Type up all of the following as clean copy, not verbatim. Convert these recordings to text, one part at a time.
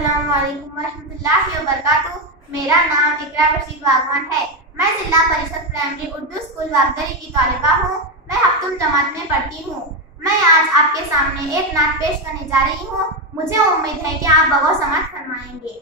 अस्सलामुअलैकुम वरहमतुल्लाहि वबरकातुहू। मेरा नाम इकरा रशीद वागवान है। मैं जिला परिषद प्राइमरी उर्दू स्कूल वागदरी की तालिबा हूँ। मैं हफ्तुल जमात में पढ़ती हूँ। मैं आज आपके सामने एक नात पेश करने जा रही हूँ। मुझे उम्मीद है कि आप बगौर समाअत फरमाएंगे।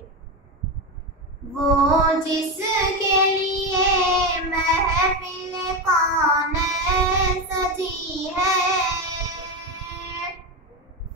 वो जिसके लिए महफिल कौनैन सजी है,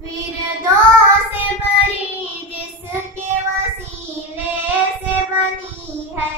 फिरदौस से बड़ी जिसके वसीले से बनी है।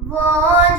वो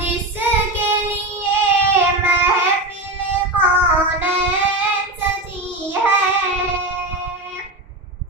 जिसके लिए महफिल कौनैन सजी है,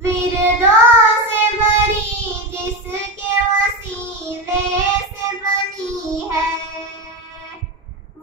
फिरदौस से बड़ी जिसके वसीले से बनी है।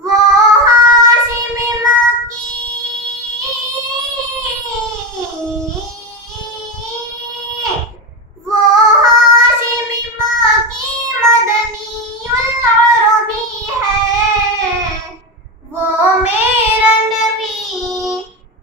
वो हाशिम मक्की, वो हाशिम मक्की मदनीउल अरबी है। वो मेरा नबी,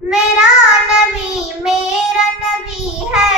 मेरा नबी, मेरा नबी है।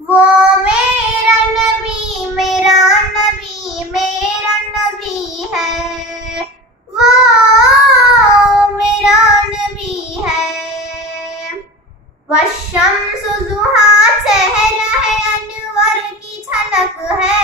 वो मेरा नबी, मेरा नबी, मेरा नबी है। वो मेरा नबी है। वशम्सु ज़ुहा चेहरा है, अनवर की झलक है।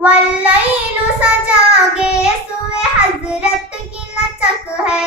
वल्लैलु सजागे सुए हजरत की लचक है।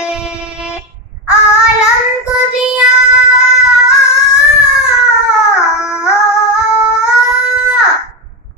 आलम को दिया,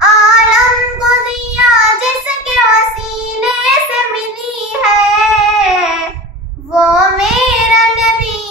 आलम को दिया जिसके वसीले से मिली है। वो मेरा नबी,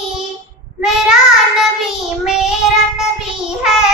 मेरा नबी, मेरा नबी है।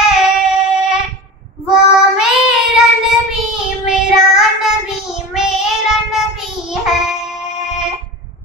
वो मेरा नबी, मेरा नबी, मेरा नबी है।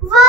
वो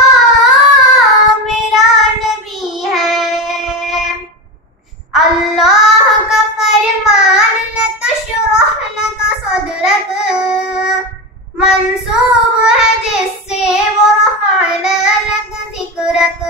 मेरा नबी है। अल्लाह का फरमान लतशरह लका सदरक, मंसूब है जिससे वो रफ़अना लक ज़िक्रक।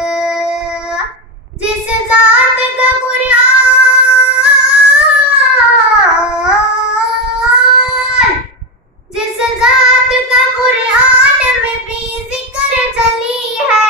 जिस ज़ात का कुरान, जिस ज़ात का कुरान में भी ज़िक्र जली है।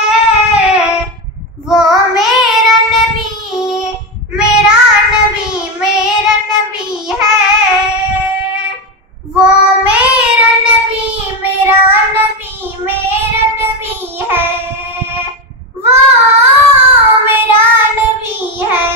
वो मेरा नबी, मेरा नबी, मेरा नबी है। वो मेरा नबी, मेरा नबी, मेरा नबी है। वो मेरा नबी है।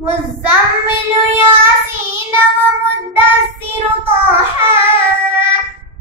मुज़म्मिल यासीन व मुद्दस्सिर तोहा,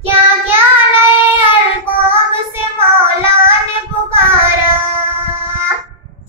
क्या क्या नए अलक़ाब से मौला ने पुकारा।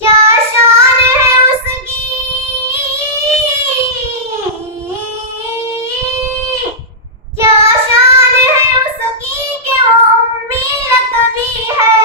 क्या शान है उसकी, क्या शान है उसकी कि वो उम्मी कभी है।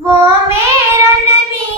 वो मेरा नबी,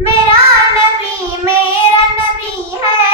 मेरा नबी, मेरा नबी है।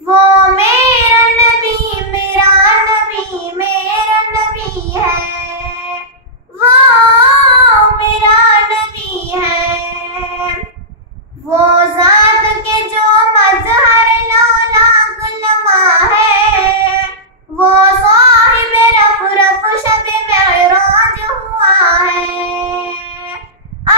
वो मेरा नबी, मेरा नबी, मेरा नबी है। वो मेरा नबी है। वो